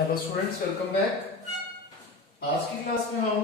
Hello students, welcome back. आज की class में हम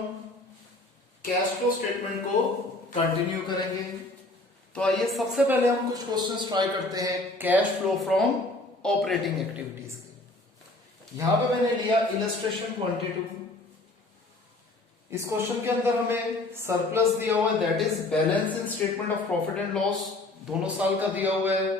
कैश फ्लो स्टेटमेंट को कंटिन्यू करेंगे। तो आइए सबसे पहले हम कुछ क्वेश्चंस ट्राई करते हैं cash flow from operating activities के। यहां पे मैंने लिया इलस्ट्रेशन 22। इस क्वेश्चन के अंदर हमें सरप्लस दिया हुआ है, that is balance in statement of profit and loss, दोनों साल का दिया हुआ है।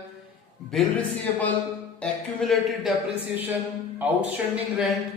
Bill receivable, accumulated depreciation, outstanding rent,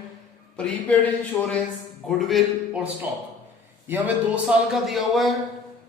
prepaid insurance, goodwill और स्टॉक। ये हमें 2 साल का दिया हुआ है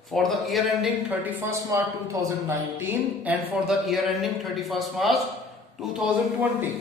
for the year ending 31 March 2019 and for the year ending 31 मार्च 2020।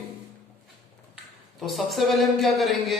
तो सबसे पहले हम क्या करेंगे,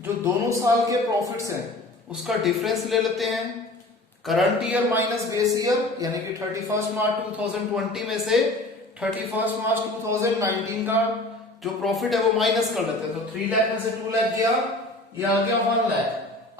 जो दोनों साल के प्रॉफिट्स हैं उसका डिफरेंस ले लेते हैं। Current year minus base year यानी कि 31 मार्च 2020 में से 31 मार्च 2019 का जो प्रॉफिट है वो माइनस कर लेते हैं। तो 3 लाख में से 2 लाख गया, ये आ गया 1 लाख।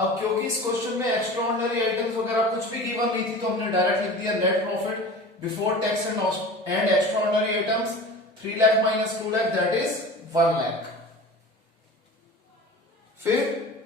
अब क्योंकि इस क्वेश्चन में एक्स्ट्राऑर्डिनरी आइटम्स वगैरह कुछ भी गिवन नहीं थी तो हमने डायरेक्ट लिख दिया net profit before tax and extraordinary items 3 lakh minus 2 lakh that is 1 lakh. फिर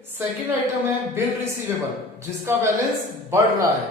सेकेंड आइटम है बिल रिसीवेबल, जिसका बैलेंस बढ़ रहा है।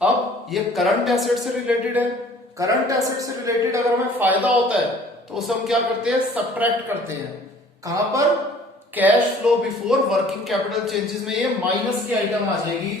अब ये करंट एसेट से रिलेटेड है। करंट एसेट से रिलेटेड अगर हमें फायदा होता है तो उसे हम क्या करते हैं, सब्ट्रैक्ट करते हैं। कहां पर, cash flow before working capital changes में ये माइनस की आइटम आ जाएगी,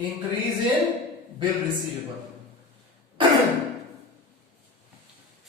इंक्रीज इन बिल रिसीवेबल।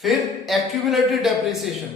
फिर एक्यूमुलेटेड डेप्रिसिएशन,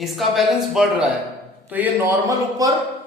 इसका बैलेंस बढ़ रहा है तो ये नॉर्मल ऊपर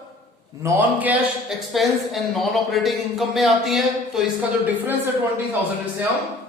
non cash expense and non operating income में आती है, तो इसका जो डिफरेंस है 20,000 इसे हम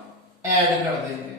ऐड कर देंगे।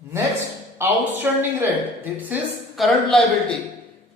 Next outstanding rent, this is current liability.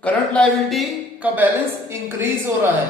Current liability का बैलेंस इंक्रीज हो रहा है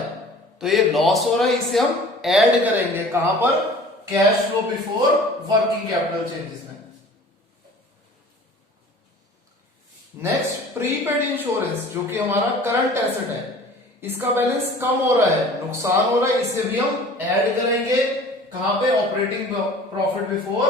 तो ये लॉस हो रहा है, इसे हम ऐड करेंगे। कहां पर, cash flow before working capital changes में। नेक्स्ट प्रीपेड इंश्योरेंस, जो कि हमारा करंट एसेट है, इसका बैलेंस कम हो रहा है, नुकसान हो रहा है, इसे भी हम ऐड करेंगे। कहां पे, operating profit before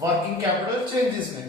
working capital changes में।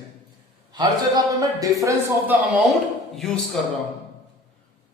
हर जगह पे मैं difference of the amount use कर रहा हूं।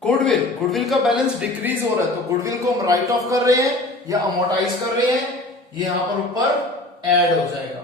गुडविल, गुडविल का बैलेंस डिक्रीज हो रहा है तो गुडविल को हम राइट ऑफ कर रहे हैं या अमोर्टाइज कर रहे हैं, ये यहां पर ऊपर ऐड हो जाएगा।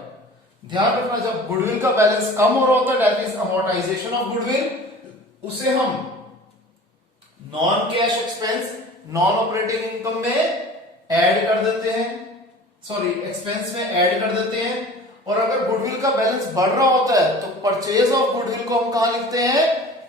ध्यान रखना, जब गुडविल का बैलेंस कम हो रहा होता है that is amortisation of goodwill, उसे हम non cash expense non operating income में ऐड कर देते हैं, सॉरी एक्सपेंस में ऐड कर देते हैं। और अगर गुडविल का बैलेंस बढ़ रहा होता है तो परचेज ऑफ गुडविल को हम कहां लिखते हैं,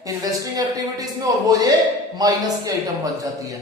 इन्वेस्टिंग एक्टिविटीज में, और वो ये माइनस की आइटम बन जाती है।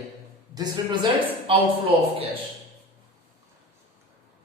This represents outflow of cash.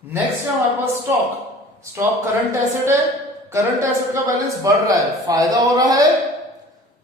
Next है हमारे पास स्टॉक। स्टॉक करंट एसेट है, करंट एसेट का बैलेंस बढ़ रहा है, फायदा हो रहा है,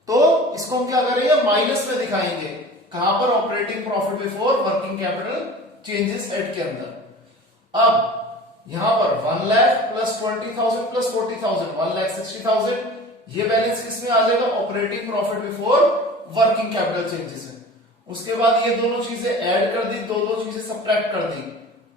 तो इसको हम क्या करेंगे, माइनस में दिखाएंगे। कहां पर, operating profit before working capital changes add के अंदर। अब यहां पर 1 लाख प्लस 20,000 प्लस 40,000 1,60,000, ये बैलेंस किसमें आ जाएगा, operating profit before working capital changes है। उसके बाद ये दोनों चीजें ऐड कर दी, दो चीजें सब्ट्रैक्ट कर दी,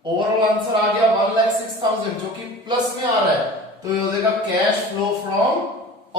ओवरऑल आंसर आ गया 1,06,000 जो कि प्लस में आ रहा है, तो ये हो जाएगा cash flow from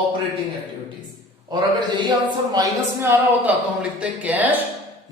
operating activities. और अगर यही आंसर माइनस में आ रहा होता तो हम लिखते cash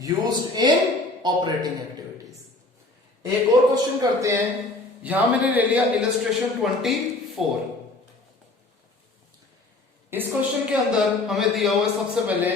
used in operating activities. एक और क्वेश्चन करते हैं, यहां मैंने ले लिया इलस्ट्रेशन 24। इस क्वेश्चन के अंदर हमें दिया हुआ है सबसे पहले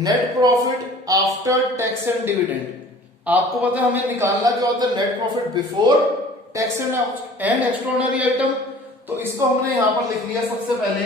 net profit after tax and dividend. आपको पता है हमें निकालना क्या होता है, net profit before tax and extraordinary item. तो इसको हमने यहां पर लिख लिया सबसे पहले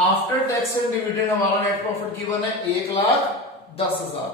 आफ्टर टैक्स एंड डिविडेंड हमारा नेट प्रॉफिट गिवन है 1,10,000।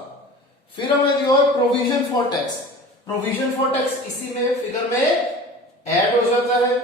फिर हमें दिया है provision for tax. Provision for tax इसी में फिगर में ऐड हो जाता है।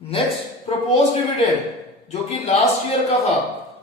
नेक्स्ट प्रपोज डिविडेंड, जो कि लास्ट ईयर का था,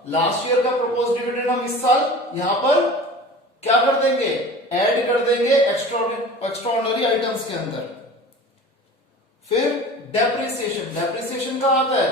लास्ट ईयर का प्रपोज डिविडेंड हम इस साल यहां पर क्या कर देंगे, ऐड कर देंगे एक्स्ट्राऑर्डिनरी आइटम्स के अंदर। फिर डेप्रिसिएशन, डेप्रिसिएशन कहां आता है,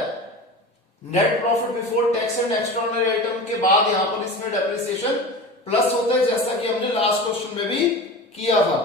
net profit before tax and extraordinary item के बाद यहां पर इसमें डेप्रिसिएशन प्लस होता है, जैसा कि हमने लास्ट क्वेश्चन में भी किया था।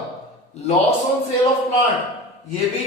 Loss on sale of plant, ये भी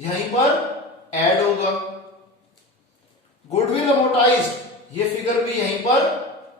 यहीं पर ऐड होगा। गुडविल अमोर्टाइज्ड ये फिगर भी यहीं पर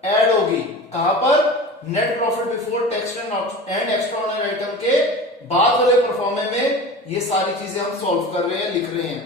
ऐड होगी। कहां पर? Net profit before tax and extraordinary item के बाद वाले परफॉर्मे में ये सारी चीजें हम सॉल्व कर रहे हैं, लिख रहे हैं।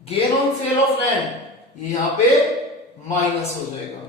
Gain on sale of land यहां पे माइनस हो जाएगा।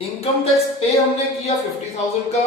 इनकम टैक्स पे हमने किया 50,000 का,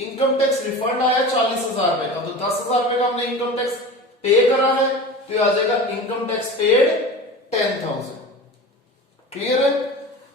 इनकम टैक्स रिफंड आया 40,000 रुपए का, तो 10,000 रुपए का हमने इनकम टैक्स पे करा है, तो ये आ जाएगा इनकम टैक्स पेड 10,000। क्लियर है?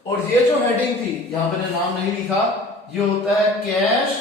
और ये जो हेडिंग थी, यहां पे नाम नहीं लिखा, ये होता है कैश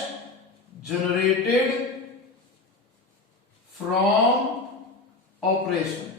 जनरेटेड फ्रॉम ऑपरेशन।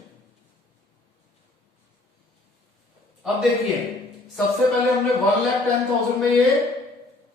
अब देखिए, सबसे पहले हमने 1,10,000 में ये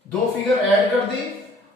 दो फिगर ऐड कर दी,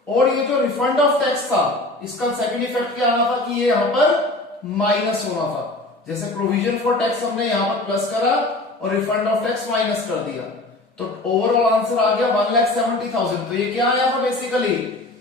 और ये जो रिफंड ऑफ टैक्स था, इसका सेकंड इफेक्ट क्या आना था कि ये यहां पर माइनस होना था। जैसे प्रोविजन फॉर टैक्स हमने यहां पर प्लस करा और रिफंड ऑफ टैक्स माइनस कर दिया, तो ओवरऑल आंसर आ गया 1,70,000। तो ये क्या आया था basically?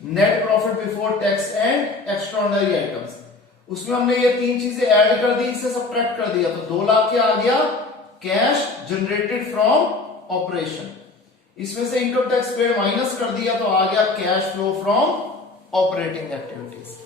Net profit before tax and extraordinary items. उसमें हमने ये तीन चीजें ऐड कर दी, इसे सब्ट्रैक्ट कर दिया, तो 2 लाख क्या आ गया? Cash generated from operation. इसमें से इनकम टैक्स पेड माइनस कर दिया, तो आ गया cash flow from operating activities.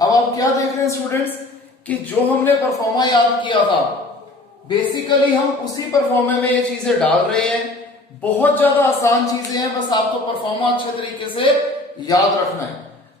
अब आप क्या देख रहे हैं स्टूडेंट्स कि जो हमने परफॉर्मा याद किया था, बेसिकली हम उसी परफॉर्मे में ये चीजें डाल रहे हैं। बहुत ज्यादा आसान चीजें हैं, बस आपको परफॉर्मा अच्छे तरीके से याद रखना है।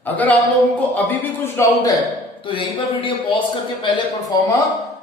अगर आप लोगों को अभी भी कुछ डाउट है तो यहीं पर वीडियो पॉज करके पहले परफॉर्मा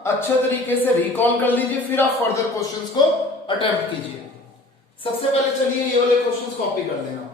अच्छे तरीके से रिकॉल कर लीजिए, फिर आप फर्दर क्वेश्चंस को अटेम्प्ट कीजिए। सबसे पहले चलिए ये वाले क्वेश्चंस कॉपी कर देना।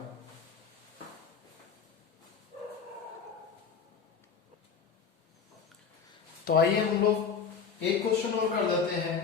तो आइए हम लोग एक क्वेश्चन और कर देते हैं।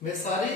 मैं सारी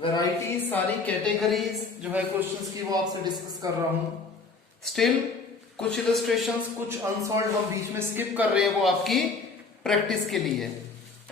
वैरायटी, सारी कैटेगरीज जो है क्वेश्चंस की वो आपसे डिस्कस कर रहा हूं। स्टिल कुछ इलस्ट्रेशंस, कुछ अनसॉल्व्ड हम बीच में स्किप कर रहे हैं, वो आपकी प्रैक्टिस के लिए।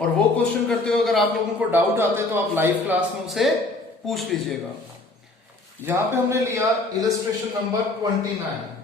और वो क्वेश्चन करते हुए अगर आप लोगों को डाउट आते हैं तो आप लाइव क्लास में उसे पूछ लीजिएगा। यहां पे हमने लिया इलस्ट्रेशन नंबर 29।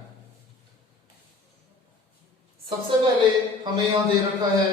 सबसे पहले हमें यहां दे रखा है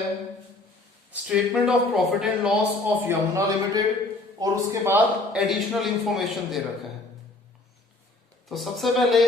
statement of profit and loss of Yamuna limited, और उसके बाद एडिशनल इंफॉर्मेशन दे रखा है। तो सबसे पहले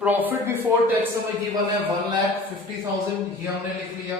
प्रॉफिट बिफोर टैक्स हमें गिवन है 1,50,000, ये हमने लिख लिया।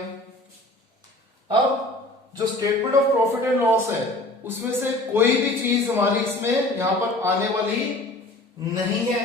अब जो statement of profit and loss है उसमें से कोई भी चीज हमारी इसमें यहां पर आने वाली नहीं है,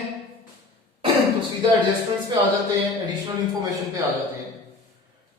तो सीधा एडजस्टमेंट्स पे आ जाते हैं, एडिशनल इंफॉर्मेशन पे आ जाते हैं।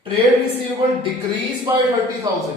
Trade receivable decrease by 30,000।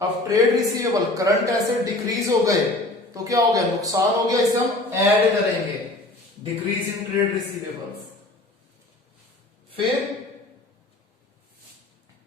अब trade receivable current asset decrease हो गए तो क्या हो गया? नुकसान हो गया, इसे हम ऐड करेंगे, डिक्रीज इन ट्रेड रिसीवेबल्स। फिर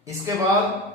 इसके बाद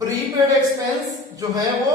प्रीपेड एक्सपेंस जो है वो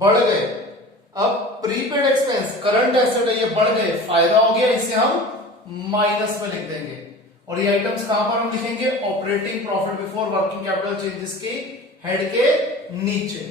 बढ़ गए। अब प्रीपेड एक्सपेंस करंट एसेट है, ये बढ़ गए, फायदा हो गया, इसे हम माइनस में लिख देंगे। और ये आइटम्स कहां पर हम लिखेंगे? Operating profit before working capital changes की हेड के नीचे।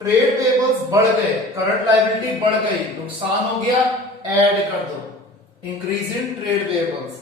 ट्रेड पेबल्स बढ़ गए, करंट लायबिलिटी बढ़ गई, नुकसान हो गया, ऐड कर दो, increase in trade payables.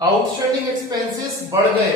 Outstanding expenses बढ़ गए,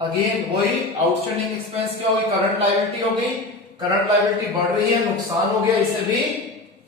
अगेन वही आउटस्टैंडिंग एक्सपेंस क्या होगी? करंट लायबिलिटी हो गई, करंट लायबिलिटी बढ़ रही है, नुकसान हो गया, इसे भी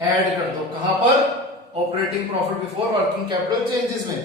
ऐड कर दो। कहां पर? Operating profit before working capital changes में।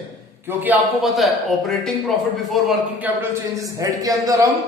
क्योंकि आपको पता है operating profit before working capital changes head के अंदर हम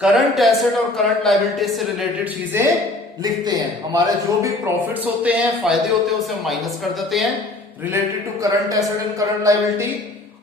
करंट एसेट और करंट लायबिलिटी से रिलेटेड चीजें लिखते हैं। हमारे जो भी प्रॉफिट्स होते हैं, फायदे होते हैं, उसे हम माइनस कर देते हैं related to current asset and current liability,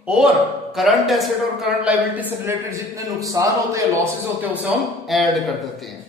और करंट एसेट और करंट लायबिलिटी से रिलेटेड जितने नुकसान होते हैं, लॉसेस होते हैं, उसे हम ऐड कर देते हैं।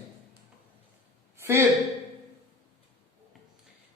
फिर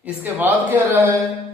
इसके बाद क्या रहा है?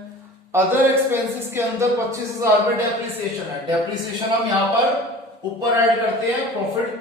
अदर एक्सपेंसेस के अंदर 25,000 रुपए डेप्रिसिएशन है। डेप्रिसिएशन हम यहां पर ऊपर ऐड करते हैं profit,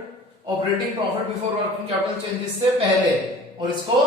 operating profit before working capital changes से पहले, और इसको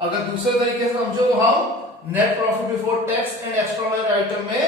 अगर दूसरे तरीके से समझो तो हम net profit before tax and extraordinary item में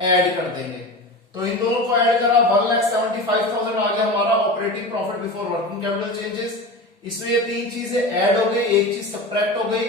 ऐड कर देंगे। तो इन दोनों को ऐड करा, 1,75,000 आ गया हमारा operating profit before working capital changes. इसमें ये तीन चीजें ऐड हो गई, एक चीज सब्ट्रैक्ट हो गई,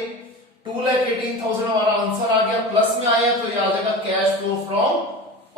2,18,000 हमारा आंसर आ गया, प्लस में आया, तो ये आ जाएगा cash flow from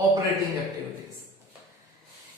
operating activities.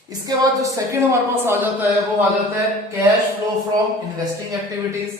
इसके बाद जो सेकंड हमारे पास आ जाता है वो आ जाता है cash flow from investing activities.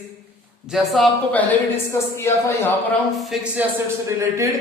जैसा आपको पहले भी डिस्कस किया था, यहां पर हम फिक्स्ड एसेट से रिलेटेड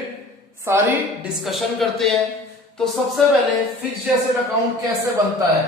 सारी डिस्कशन करते हैं। तो सबसे पहले फिक्स्ड एसेट अकाउंट कैसे बनता है।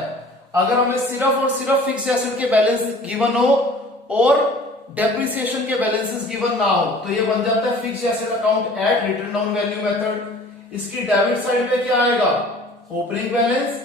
अगर हमें सिर्फ और सिर्फ फिक्स्ड एसेट के बैलेंस गिवन हो और डेप्रिसिएशन के बैलेंसेस गिवन ना हो, तो ये बन जाता है fixed asset account at written down value method. इसकी डेबिट साइड पे क्या आएगा, ओपनिंग बैलेंस।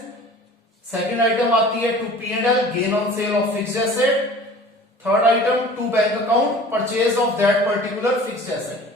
सेकंड आइटम आती है to P&L, gain on sale of fixed asset. Third item to bank account, purchase of that particular fixed asset.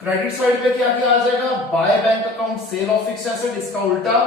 Credit side पे क्या क्या आ जाएगा, by bank account, sale of fixed asset. इसका उल्टा,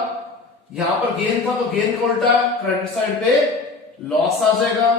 यहां पर गेन था तो गेन का उल्टा क्रेडिट साइड पे लॉस आ जाएगा।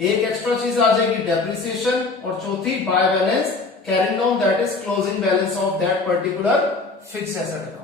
एक एक्स्ट्रा चीज आ जाएगी डेप्रिसिएशन, और चौथी by balance, carrying down that is closing balance of that particular fixed asset account.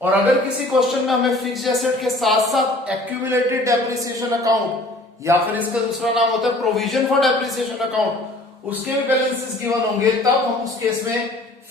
और अगर किसी क्वेश्चन में हमें फिक्स्ड एसेट के साथ साथ एक्यूमुलेटेड डेप्रिसिएशन अकाउंट, या फिर इसका दूसरा नाम होता है प्रोविजन फॉर डेप्रिसिएशन अकाउंट, उसके भी बैलेंसेस गिवन होंगे, तब हम उस केस में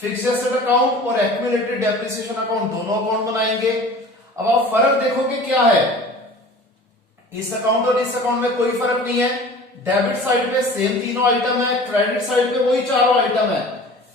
फिक्स्ड एसेट अकाउंट और एक्यूमुलेटेड डेप्रिसिएशन अकाउंट दोनों अकाउंट बनाएंगे। अब आप फर्क देखोगे क्या है, इस अकाउंट और इस अकाउंट में कोई फर्क नहीं है। डेबिट साइड पे सेम तीनों आइटम है, क्रेडिट साइड पे वही चारों आइटम है,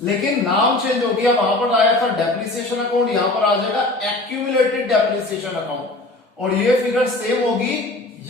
लेकिन नाम चेंज हो गया। वहां पर आया था डेप्रिसिएशन अकाउंट, यहां पर आ जाएगा एक्यूमुलेटेड डेप्रिसिएशन अकाउंट, और ये फिगर सेम होगी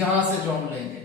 यहां से जो हम लेंगे।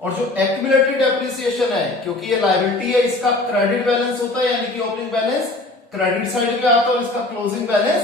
और जो एक्यूमुलेटेड डेप्रिसिएशन है, क्योंकि ये लायबिलिटी है, इसका क्रेडिट बैलेंस होता है, यानी कि ओपनिंग बैलेंस क्रेडिट साइड पे आता है और इसका क्लोजिंग बैलेंस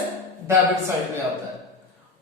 डेबिट साइड पे आता है।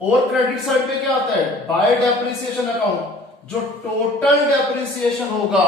और क्रेडिट साइड पे क्या आता है, बाय डेप्रिसिएशन अकाउंट, जो टोटल डेप्रिसिएशन होगा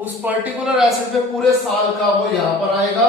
उस पर्टिकुलर एसेट पे पूरे साल का, वो यहां पर आएगा।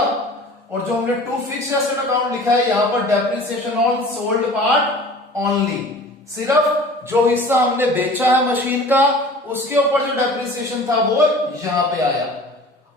और जो हमने टू फिक्स्ड एसेट अकाउंट लिखा है, यहां पर depreciation on sold part only, सिर्फ जो हिस्सा हमने बेचा है मशीन का, उसके ऊपर जो डेप्रिसिएशन था वो यहां पे आया।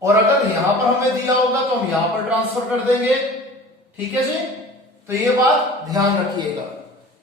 और अगर यहां पर हमें दिया होगा तो हम यहां पर ट्रांसफर कर देंगे। ठीक है जी, तो ये बात ध्यान रखिएगा।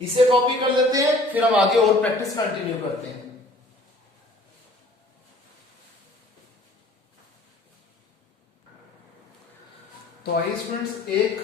इसे कॉपी कर लेते हैं, फिर हम आगे और प्रैक्टिस कंटिन्यू करते हैं। तो आइए स्टूडेंट्स, एक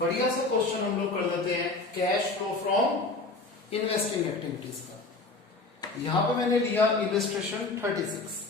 बढ़िया सा क्वेश्चन हम लोग कर लेते हैं, cash flow from investing activities का। यहां पे मैंने लिया इलस्ट्रेशन 36।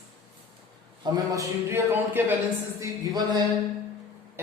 हमें मशीनरी अकाउंट के बैलेंसेस गिवन है,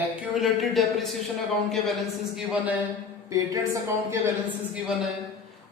एक्यूमुलेटेड डेप्रिसिएशन अकाउंट के बैलेंसेस गिवन है, पेटेंट्स अकाउंट के बैलेंसेस गिवन है,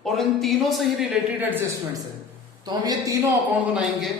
और इन तीनों से ही रिलेटेड एडजस्टमेंट्स है। तो हम ये तीनों अकाउंट बनाएंगे।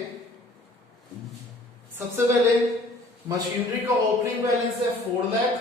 सबसे पहले मशीनरी का ओपनिंग बैलेंस है 4 लाख,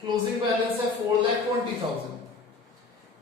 क्लोजिंग बैलेंस है 4,20,000।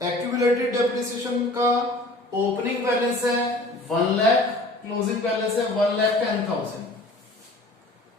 एक्यूमुलेटेड डेप्रिसिएशन का ओपनिंग बैलेंस है 1 लाख, क्लोजिंग बैलेंस है 1,10,000।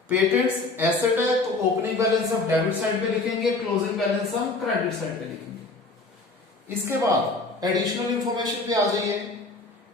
पेटेंट्स एसेट है तो ओपनिंग बैलेंस हम डेबिट साइड पे लिखेंगे, क्लोजिंग बैलेंस हम क्रेडिट साइड पे लिखेंगे। इसके बाद एडिशनल इंफॉर्मेशन पे आ जाइए।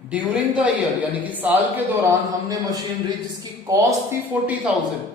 ड्यूरिंग द ईयर, यानी कि साल के दौरान हमने मशीनरी जिसकी कॉस्ट थी 40,000,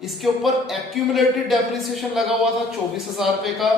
इसके ऊपर एक्यूमुलेटेड डेप्रिसिएशन लगा हुआ था 24,000 रुपए का,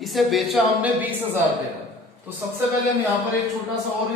इसे बेचा हमने 20,000 रुपए का। तो सबसे पहले हम यहां पर एक छोटा सा और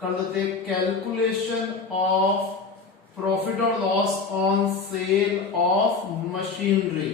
कर लेते हैं, कैलकुलेशन ऑफ प्रॉफिट और loss on sale of machinery.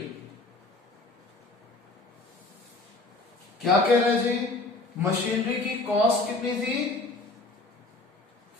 क्या कह रहे हैं जी, मशीनरी की कॉस्ट कितनी थी,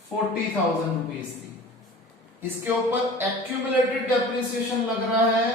40,000 रुपीज थी, इसके ऊपर एक्यूमुलेटेड डेप्रिसिएशन लग रहा है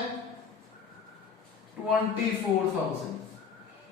24,000।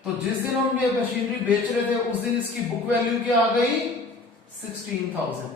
तो जिस दिन हम ये मशीनरी बेच रहे थे उस दिन इसकी बुक वैल्यू क्या आ गई, 16,000,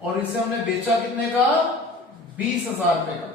और इसे हमने बेचा कितने का, 20,000 रुपए का।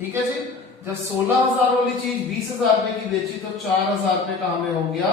ठीक है जी, जब 16,000 वाली चीज 20,000 रुपए की बेची तो 4,000 रुपए का हमें हो गया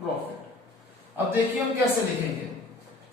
प्रॉफिट। अब देखिए हम कैसे लिखेंगे।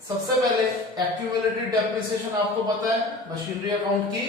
सबसे पहले एक्यूमुलेटेड डेप्रिसिएशन आपको पता है मशीनरी अकाउंट की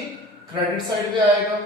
क्रेडिट साइड पे आएगा,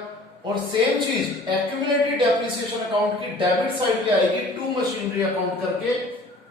और सेम चीज एक्यूमुलेटेड डेप्रिसिएशन अकाउंट की डेबिट साइड पे आएगी, टू मशीनरी अकाउंट करके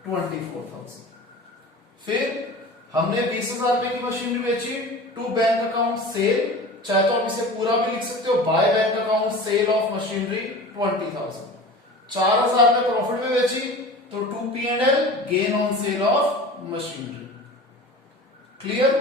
24,000। फिर हमने 20,000 रुपए की मशीनरी बेची, टू बैंक अकाउंट सेल, चाहे तो आप इसे पूरा भी लिख सकते हो, by bank account sale of machinery 20,000। 4,000 रुपए प्रॉफिट में बेची तो to P&L, gain on sale of machinery. Clear.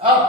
अब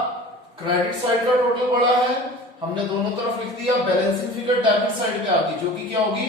क्रेडिट साइड का टोटल बड़ा है, हमने दोनों तरफ लिख दिया, बैलेंसिंग फिगर डेबिट साइड पे आ गई, जो कि क्या होगी,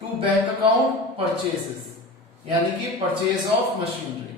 टू बैंक अकाउंट परचेसेस, यानी कि परचेज ऑफ मशीनरी।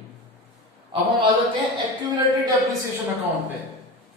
अब हम आ जाते हैं एक्यूमुलेटेड डेप्रिसिएशन अकाउंट पे।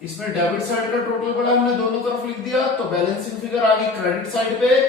इसमें डेबिट साइड का टोटल पड़ा, हमने दोनों तरफ लिख दिया, तो बैलेंसिंग फिगर आ गई क्रेडिट साइड पे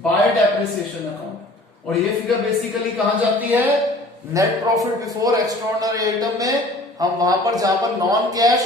बाय डेप्रिसिएशन अकाउंट। और ये फिगर बेसिकली कहां जाती है, net profit before extraordinary item में। हम वहां पर जहां पर नॉन कैश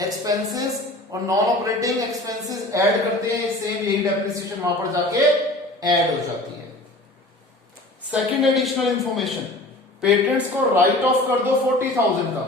एक्सपेंसेस और नॉन ऑपरेटिंग एक्सपेंसेस ऐड करते हैं, सेम यही डेप्रिसिएशन वहां पर जाके ऐड हो जाती है। सेकंड एडिशनल इंफॉर्मेशन, पेटेंट्स को राइट ऑफ कर दो 40,000 का,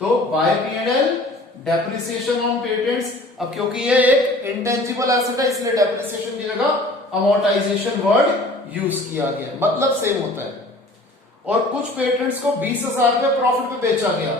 तो by P&L depreciation on patents. अब क्योंकि ये एक इंटेंजिबल एसेट है इसलिए डेप्रिसिएशन की जगह अमोर्टाइजेशन वर्ड यूज किया गया, मतलब सेम होता है। और कुछ पेटेंट्स को 20,000 पे प्रॉफिट पे बेचा गया,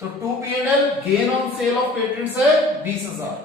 तो to P&L gain on sale of patents है 20,000।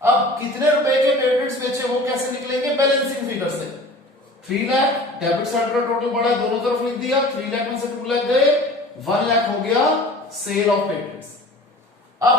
अब कितने रुपए के पेटेंट्स बेचे वो कैसे निकलेंगे, बैलेंसिंग फिगर से। 3 लाख डेबिट साइड का टोटल बढ़ा है, दोनों तरफ लिख दिया, 3 लाख में से 2 लाख गए, 1 लाख हो गया सेल ऑफ पेटेंट्स। अब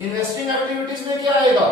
इन्वेस्टिंग एक्टिविटीज में क्या आएगा,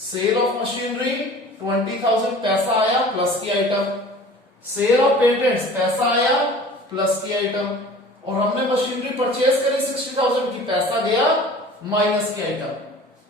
सेल ऑफ मशीनरी 20,000 पैसा आया प्लस की आइटम, सेल ऑफ पेटेंट्स पैसा आया प्लस की आइटम, और हमने मशीनरी परचेज करी 60,000 की, पैसा गया माइनस की आइटम,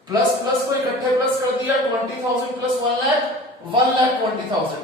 प्लस प्लस को इकट्ठे प्लस कर दिया, 20,000 प्लस 1 लाख, 1,20,000।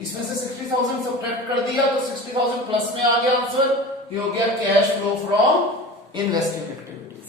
इसमें से 60,000 सब्ट्रैक्ट कर दिया तो 60,000 प्लस में आ गया आंसर, ये हो गया cash flow from investing activities.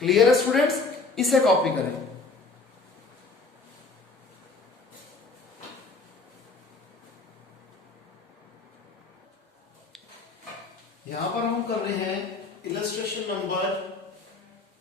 Clear है स्टूडेंट्स, इसे कॉपी करें। यहां पर हम कर रहे हैं इलस्ट्रेशन नंबर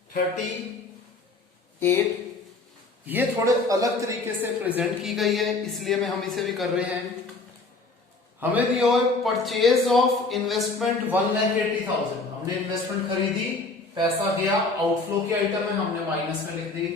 38। ये थोड़े अलग तरीके से प्रेजेंट की गई है इसलिए मैं हम इसे भी कर रहे हैं। हमें दिया हो परचेज ऑफ इन्वेस्टमेंट 1,80,000, हमने इन्वेस्टमेंट खरीदी, पैसा गया, आउटफ्लो की आइटम है, हमने माइनस में लिख दी।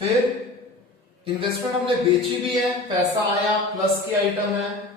फिर इन्वेस्टमेंट हमने बेची भी है, पैसा आया, प्लस की आइटम है।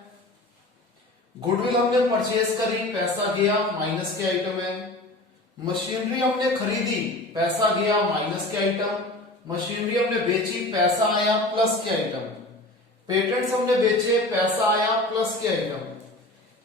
गुडविल हमने परचेज करी, पैसा गया, माइनस की आइटम है। मशीनरी हमने खरीदी, पैसा गया, माइनस की आइटम। मशीनरी हमने बेची, पैसा आया, प्लस की आइटम। पेटेंट्स हमने बेचे, पैसा आया, प्लस की आइटम।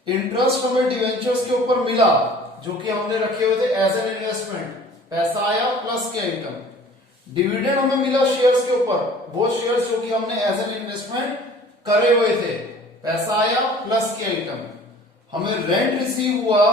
इंटरेस्ट हमें डिवेंचर्स के ऊपर मिला जो कि हमने रखे हुए थे एज एन इन्वेस्टमेंट, पैसा आया, प्लस की आइटम। डिविडेंड हमें मिला शेयर्स के ऊपर, वो शेयर्स जो कि हमने एज एन इन्वेस्टमेंट करे हुए थे, पैसा आया, प्लस की आइटम। हमें रेंट रिसीव हुआ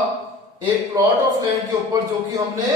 एक प्लॉट ऑफ लैंड के ऊपर जो कि हमने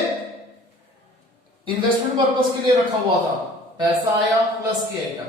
इन्वेस्टमेंट पर्पस के लिए रखा हुआ था, पैसा आया, प्लस की आइटम।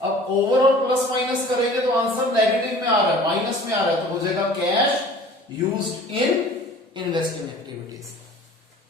अब ओवरऑल प्लस माइनस करेंगे तो आंसर नेगेटिव में आ रहा है, माइनस में आ रहा है, तो हो जाएगा cash used in investing activities.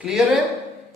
Clear है,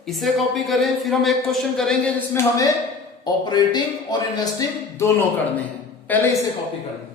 इसे कॉपी करें। फिर हम एक क्वेश्चन करेंगे जिसमें हमें ऑपरेटिंग और इन्वेस्टिंग दोनों करने हैं, पहले इसे कॉपी कर लें।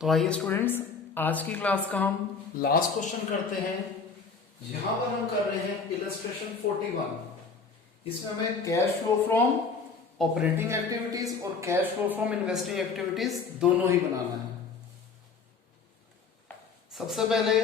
तो आइए स्टूडेंट्स, आज की क्लास का हम लास्ट क्वेश्चन करते हैं। यहां पर हम कर रहे हैं इलस्ट्रेशन 41। इसमें हमें cash flow from operating activities और cash flow from investing activities दोनों ही बनाना है। सबसे पहले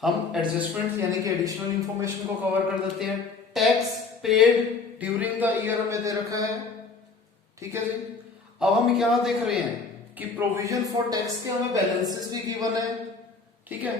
हम एडजस्टमेंट यानी कि एडिशनल इंफॉर्मेशन को कवर कर देते हैं। Tax paid during the year हमें दे रखा है, ठीक है जी। अब हम यहां देख रहे हैं कि प्रोविजन फॉर टैक्स के हमें बैलेंसेस भी गिवन है, ठीक है।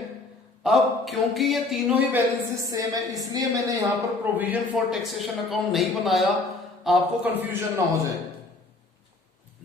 अब क्योंकि ये तीनों ही बैलेंसेस सेम है इसलिए मैंने यहां पर प्रोविजन फॉर टैक्सेशन अकाउंट नहीं बनाया, आपको कंफ्यूजन ना हो जाए।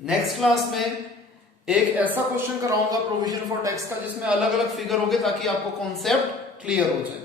नेक्स्ट क्लास में एक ऐसा क्वेश्चन कराऊंगा प्रोविजन फॉर टैक्स का जिसमें अलग अलग फिगर होंगे ताकि आपको कॉन्सेप्ट क्लियर हो जाए।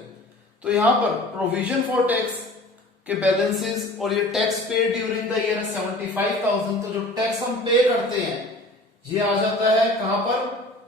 तो यहां पर प्रोविजन फॉर टैक्स के बैलेंसेस और ये tax paid during the year 75,000, तो जो टैक्स हम पे करते हैं ये आ जाता है कहां पर,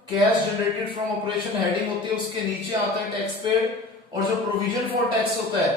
cash generated from operation heading होती है उसके नीचे आता है टैक्स पेड, और जो प्रोविजन फॉर टैक्स होता है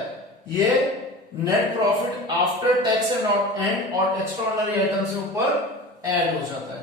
ये net profit after tax and और एक्स्ट्राऑर्डिनरी आइटम से ऊपर ऐड हो जाता है।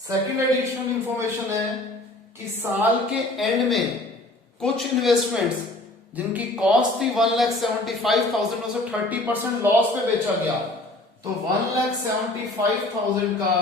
सेकंड एडिशनल इंफॉर्मेशन है कि साल के एंड में कुछ इन्वेस्टमेंट्स जिनकी कॉस्ट थी 1,75,000 में से 30% लॉस पे बेचा गया, तो 1,75,000 का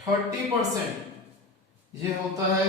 30% ये होता है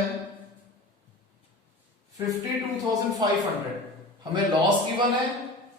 52,500। हमें लॉस गिवन है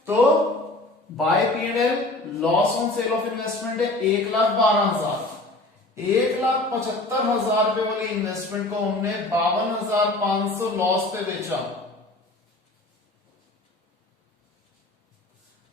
तो by P&L loss on sale of investment है 1,12,000। 1,75,000 रुपए वाली इन्वेस्टमेंट को हमने 52,500 लॉस पे बेचा,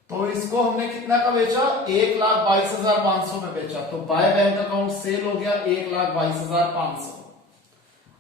तो इसको हमने कितना का बेचा? 1,22,500 में बेचा। तो बाय बैंक अकाउंट सेल हो गया 1,22,500।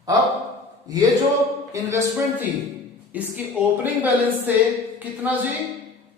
अब ये जो इन्वेस्टमेंट थी इसकी ओपनिंग बैलेंस थे कितना जी?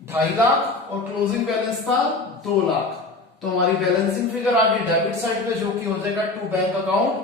2.5 लाख और क्लोजिंग बैलेंस था 2 लाख। तो हमारी बैलेंसिंग फिगर आ गई डेबिट साइड पे, जो कि हो जाएगा टू बैंक अकाउंट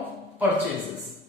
परचेजेस।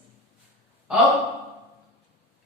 अब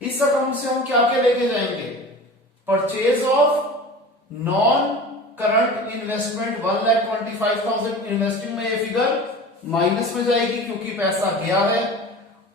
इस अकाउंट से हम क्या क्या लेके जाएंगे? Purchase of non current investment 1,25,000 investing में ये फिगर माइनस में जाएगी क्योंकि पैसा गया है,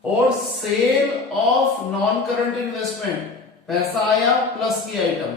और sale of non current investment पैसा आया प्लस की आइटम।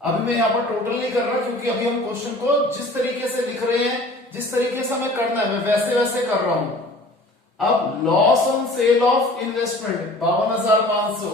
अभी मैं यहां पर टोटल नहीं कर रहा क्योंकि अभी हम क्वेश्चन को जिस तरीके से लिख रहे हैं, जिस तरीके से हमें करना है, मैं वैसे वैसे कर रहा हूं। अब loss on sale of investment 52,500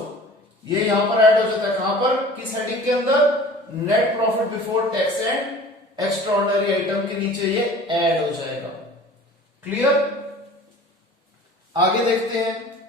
ये यहां पर ऐड हो जाता है। कहां पर? किस हेडिंग के अंदर? Net profit before tax and extraordinary item के नीचे ये ऐड हो जाएगा। क्लियर? आगे देखते हैं।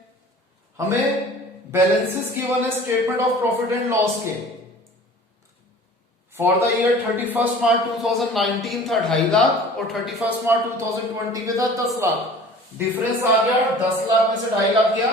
हमें बैलेंसेस गिवन है statement of profit and loss के। फॉर द ईयर 31 मार्च 2019 था 2.5 लाख और 31 मार्च 2020 में था 10 लाख। डिफरेंस आ गया 10 लाख में से 2.5 लाख गया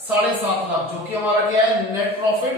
7.5 लाख, जो कि हमारा क्या है? Net profit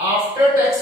after tax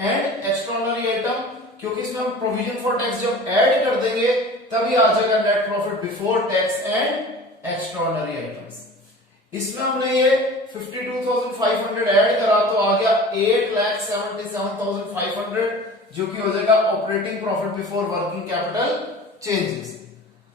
and extraordinary item, क्योंकि इसमें हम प्रोविजन फॉर टैक्स जब ऐड कर देंगे तभी आ जाएगा net profit before tax and extraordinary items. इसमें हमने ये 52,500 ऐड करा तो आ गया 8,77,500, जो कि हो जाएगा operating profit before working capital changes.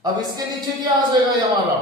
अब इसके नीचे क्या आ जाएगा? ये हमारा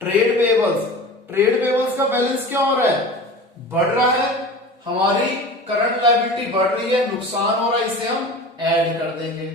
ट्रेड पेबल्स। ट्रेड पेबल्स का बैलेंस क्या हो रहा है? बढ़ रहा है। हमारी करंट लायबिलिटी बढ़ रही है, नुकसान हो रहा है, इसे हम ऐड कर देंगे।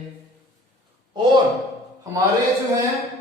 और हमारे जो है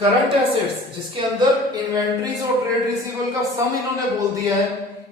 करंट एसेट्स, जिसके अंदर इन्वेंट्रीज और ट्रेड रिसीवेबल का सम इन्होंने बोल दिया है,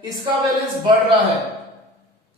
इसका बैलेंस बढ़ रहा है।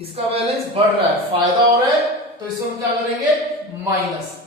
इसका बैलेंस बढ़ रहा है, फायदा हो रहा है, तो इसको हम क्या करेंगे? माइनस।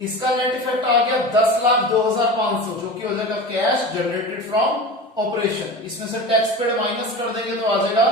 इसका नेट इफेक्ट आ गया 10,02,500, जो कि हो जाएगा कैश जनरेटेड फ्रॉम ऑपरेशन। इसमें से टैक्स पेड माइनस कर देंगे तो आ जाएगा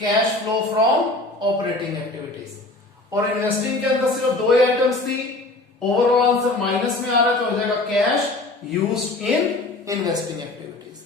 cash flow from operating activities. और इन्वेस्टिंग के अंदर सिर्फ 2 आइटम्स थी, ओवरऑल आंसर माइनस में आ रहा है, तो हो जाएगा cash used in investing activities.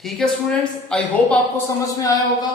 ठीक है स्टूडेंट्स, आई होप आपको समझ में आया होगा।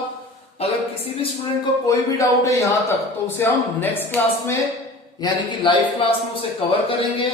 अगर किसी भी स्टूडेंट को कोई भी डाउट है यहां तक, तो उसे हम नेक्स्ट क्लास में यानी कि लाइव क्लास में उसे कवर करेंगे।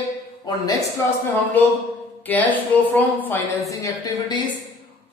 और नेक्स्ट क्लास में हम लोग cash flow from financing activities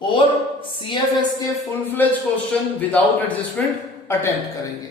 और सीएफएस के full fledge question without adjustment attempt करेंगे।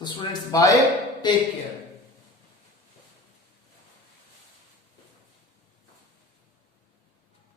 तो स्टूडेंट्स बाय, टेक केयर।